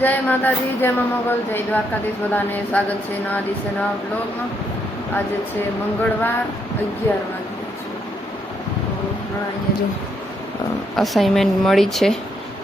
જય માતાજી, જય મા મોગલ, જય દ્વારકાધીશ. બધાને સ્વાગત છે નવા દિવસે નવા બ્લોગમાં. આજે છે મંગળવાર, 11 વાગ્યા છે. તો અહીંયા જો અસાઇનમેન્ટ મળી છે,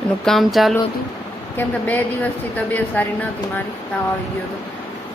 એનું કામ ચાલુ હતું. કેમ કે 2 દિવસથી તબિયત સારી નહોતી મારી, તાવ આવી ગયો હતો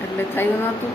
એટલે થયું નહોતું.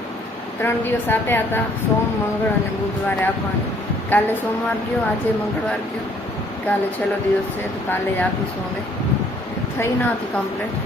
3 દિવસ આપ્યા હતા, સોમ, મંગળ અને બુધવારે આપવાની. કાલે સોમવાર ગયો, આજે મંગળવાર ગયો, કાલે છેલ્લો દિવસ છે તો કાલે આપીશું. હવે થઈ ન હતી કમ્પ્લેટ,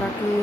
બાકી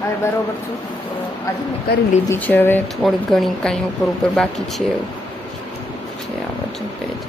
હવે બરાબર છું. તો આજે મેં કરી લીધી છે. હવે થોડીક ઘણી કાંઈ ઉપર બાકી છે એવું છે. આ બધું પેજ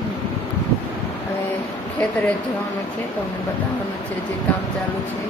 હવે ખેતરે જવાનું છે, તો અમને બતાવવાનું છે જે કામ ચાલુ છે.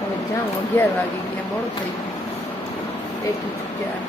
હવે જાઉં, 11 વાગી ગયા, મોડું થઈ ગયું. એટલું ચૂક્યા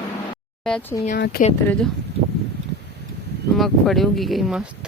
છે અહીંયા ખેતરે. જો મગફળી ઉગી ગઈ મસ્ત.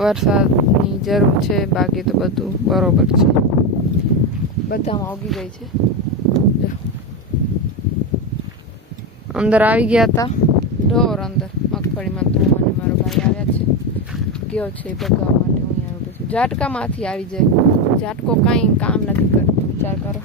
વરસાદની જરૂર છે, બાકી તો બધું બરોબર છે. બધામાં ઉગી ગઈ છે. અંદર આવી ગયા હતા ઢોર, અંદર મગફળીમાં. તો મને મારો ભાઈ આવ્યા છે, ગયો છે ભગવા માટે. હું આવ્યો પછી ઝાટકામાંથી આવી જાય. ઝાટકો કાંઈ કામ નથી કરતો, વિચાર કરો.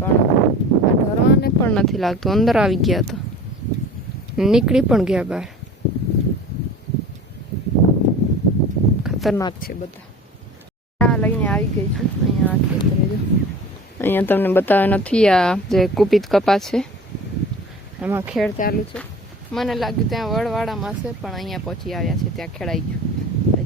પણ આ ઢોરવાને પણ નથી લાગતું. અંદર આવી ગયા હતા, નીકળી પણ ગયા બહાર. ખતરનાક છે બધા. આ લઈને આવી ગઈ છું અહીંયા ખેતરે. જો અહીંયા તમને બતાવે નથી, આ જે કુપિત કપાસ છે એમાં ખેડ ચાલુ છે. મને લાગ્યું ત્યાં વડવાડામાં હશે, પણ અહીંયા પહોંચી આવ્યા છે, ત્યાં ખેડાઈ ગયું.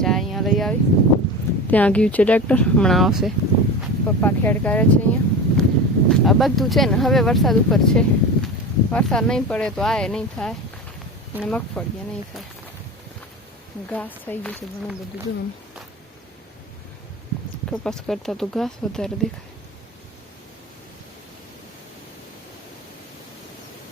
ચા અહીંયા લઈ આવી, ત્યાં ગયું છે ટ્રેક્ટર, હમણાં આવશે. પપ્પા ખેડ કરે છે અહીંયા. આ બધું છે ને, હવે વરસાદ ઉપર છે. વરસાદ નહીં પડે તો આ નહીં થાય, અને મગફળી નહીં થાય. ઘાસ થઈ ગયું છે ઘણું બધું. જો કપાસ કરતા તો ઘાસ વધારે દેખાય.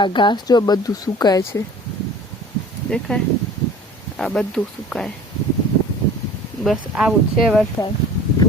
આ ઘાસ જો બધું સુકાય છે, દેખાય? આ બધું સુકાય. બસ આવું છે. વરસાદ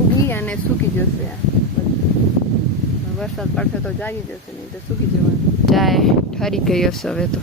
ઉગી અને સૂકી જશે. આ બધું વરસાદ પડશે તો જાગી જશે, નહીં તો સૂકી જવાનું. ચાય ઠરી ગઈ હશે હવે તો.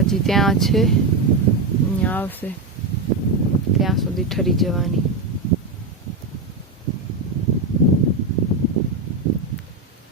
હજી ત્યાં છે, અહીંયા આવશે, ત્યાં સુધી ઠરી જવાની.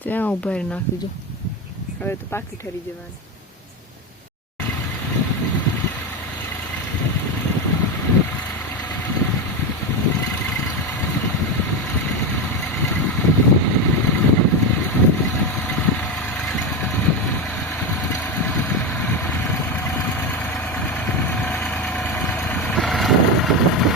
ત્યાં ઉભા નાખી જો, હવે તો પાકી ઠરી જવાની.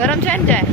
ગરમ છે ને જાય.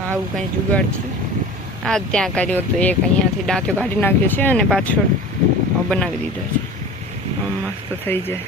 આવું કંઈ જુગાડ છે. આ ત્યાં કર્યો તો એક અહીંયાથી દાંતો કાઢી નાખ્યો છે, અને પાછળ બનાવી દીધા છે. મસ્ત થઈ જાય.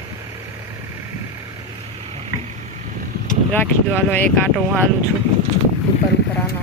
રાખી દો. હાલો એક આંટો હું હાલું છું ઉપર આનો.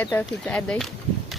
ખેતરથી ચા દઈ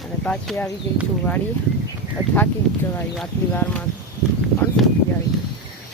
અને પાછી આવી ગઈ છું વાડીએ. થાકી જવાયું આટલી વારમાં, પણ સુખી આવી.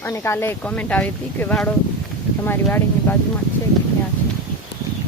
અને કાલે કોમેન્ટ આવી હતી કે વાડો તમારી વાડીની બાજુમાં જ છે કે ક્યાં છે?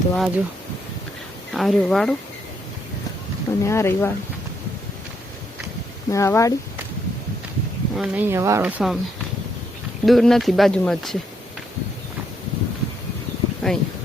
તો આ જો આ રહ્યો વાડો, અને આ રહી વાડી, આ વાડી, અને અહીંયા વાડો સામે. દૂર નથી, બાજુમાં જ છે. અહીંયા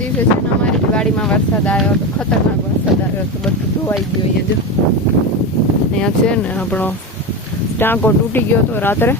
દિવસે છે ને અમારી વાડીમાં વરસાદ આવ્યો હતો, ખતરનાક વરસાદ આવ્યો હતો. બધું ધોવાઈ ગયું. અહીંયા જો અહીંયા છે ને આપણો ટાંકો તૂટી ગયો હતો રાત્રે,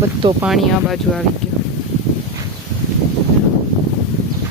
બધો પાણી આ બાજુ આવી ગયો.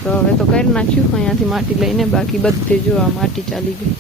તો હવે તો કરી નાખ્યું અહીંયાથી માટી લઈને, બાકી બધે જો આ માટી ચાલી ગઈ.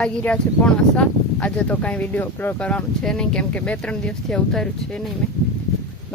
લાગી રહ્યા છે 6:45. આજે તો કાંઈ વિડીયો અપલોડ કરવાનું છે નહીં, કેમ કે 2-3 દિવસથી ઉતાર્યું છે નહીં મેં.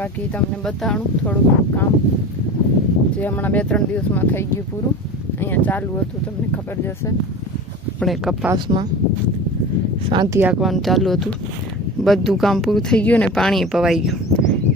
બાકી તમને બતાડું થોડું ઘણું કામ જે હમણાં 2-3 દિવસમાં થઈ ગયું પૂરું. અહીંયા ચાલુ હતું, તમને ખબર જશે. આપણે કપાસમાં શાંતિ આંકવાનું ચાલુ હતું, બધું કામ પૂરું થઈ ગયું ને પાણી પવાઈ ગયું.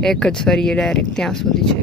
એક જ સરીએ ડાયરેક્ટ ત્યાં સુધી છે.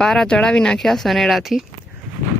પારા ચડાવી નાખ્યા સનેડાથી.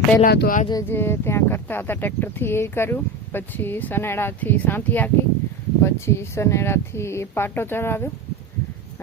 પહેલાં તો આજે જે ત્યાં કરતા હતા ટ્રેક્ટરથી એ કર્યું, પછી સનેડાથી શાંતિ આંકી, પછી સનેડાથી પાટો ચડાવ્યો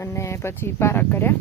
અને પછી પારા કર્યા.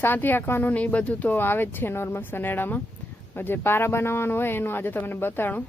શાંતિ આંકવાનું ને એ બધું તો આવે જ છે નોર્મલ સનેડામાં. જે પારા બનાવવાનું હોય એનું આજે તમને બતાડું,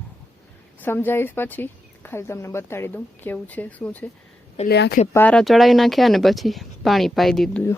સમજાવીશ પછી. ખાલી તમને બતાડી દઉં કેવું છે શું છે. એટલે આખે પારા ચડાવી નાખ્યા ને પછી પાણી પાઈ દીધું.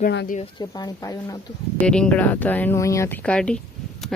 ઘણા દિવસ છે પાણી પાયું નહોતું. જે રીંગણા હતા એનું અહીંયાથી કાઢી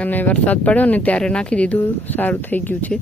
અને વરસાદ પડ્યો ને ત્યારે નાખી દીધું, સારું થઈ ગયું છે.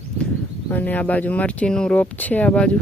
અને આ બાજુ મરચીનું રોપ છે, આ બાજુ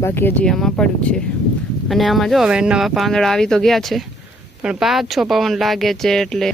બાકી હજી આમાં પડ્યું છે. અને આમાં જો હવે નવા પાંદડા આવી તો ગયા છે, પણ 5-6 પવન લાગે છે એટલે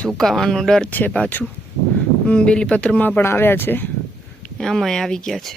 સુકાવાનો ડર છે. પાછું બીલીપત્રમાં પણ આવ્યા છે, આમાંય આવી ગયા છે.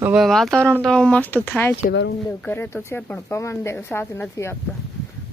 હવે વાતાવરણ તો મસ્ત થાય છે, વરુણદેવ કરે તો છે, પણ પવનદેવ સાથ નથી આપતા.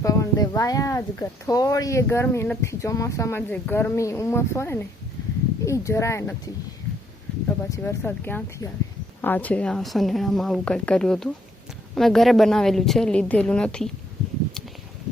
પવનદેવ વાયા જ થોડી એ ગરમી નથી. ચોમાસામાં જે ગરમી ઉમસ હોય ને એ જરાય નથી, તો પછી વરસાદ ક્યાંથી આવે. આ છે આ સનેડામાં આવું કંઈક કર્યું હતું. અમે ઘરે બનાવેલું છે, લીધેલું નથી.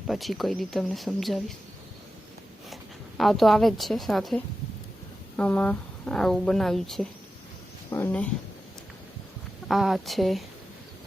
પછી કોઈ દી તમને સમજાવીશ. આ તો આવે જ છે સાથે, આમાં આવું બનાવ્યું છે. અને આ છે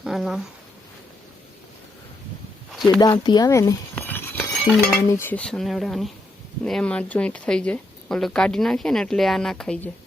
આના જે દાંતી આવે ને એ આની છે સનેડાની, ને એમાં જોઈન્ટ થઈ જાય. ઓલો કાઢી નાખીએ ને એટલે આ ના ખાઈ જાય.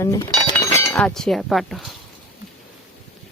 અને આ છે આ પાટા,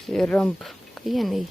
જે રંભ કહીએ ને એ.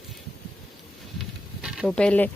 તો પહેલે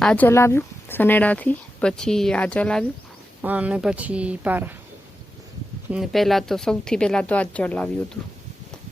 આ ચલાવ્યું સનેડાથી, પછી આ ચલાવ્યું અને પછી પારા. ને પહેલાં તો સૌથી પહેલાં તો આ જ ચલાવ્યું હતું.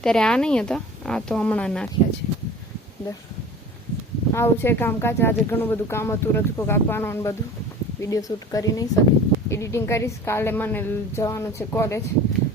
ત્યારે આ નહીં હતા, આ તો હમણાં નાખ્યા છે. આવું છે કામકાજ. આજે ઘણું બધું કામ હતું, રજકો કાપવાનો ને બધું. વિડીયો શૂટ કરી નહીં શકે, એડિટિંગ કરીશ. કાલે મને જવાનું છે કોલેજ.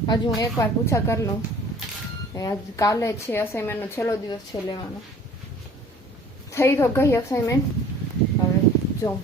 હજુ હું એકવાર પૂછા કરી લઉં. આજ કાલે છે અસાઇનમેન્ટનો છેલ્લો દિવસ છે લેવાનો. થઈ તો ગઈ અસાઇનમેન્ટ, હવે જોઉં.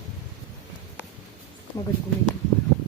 મગજ ઘૂમી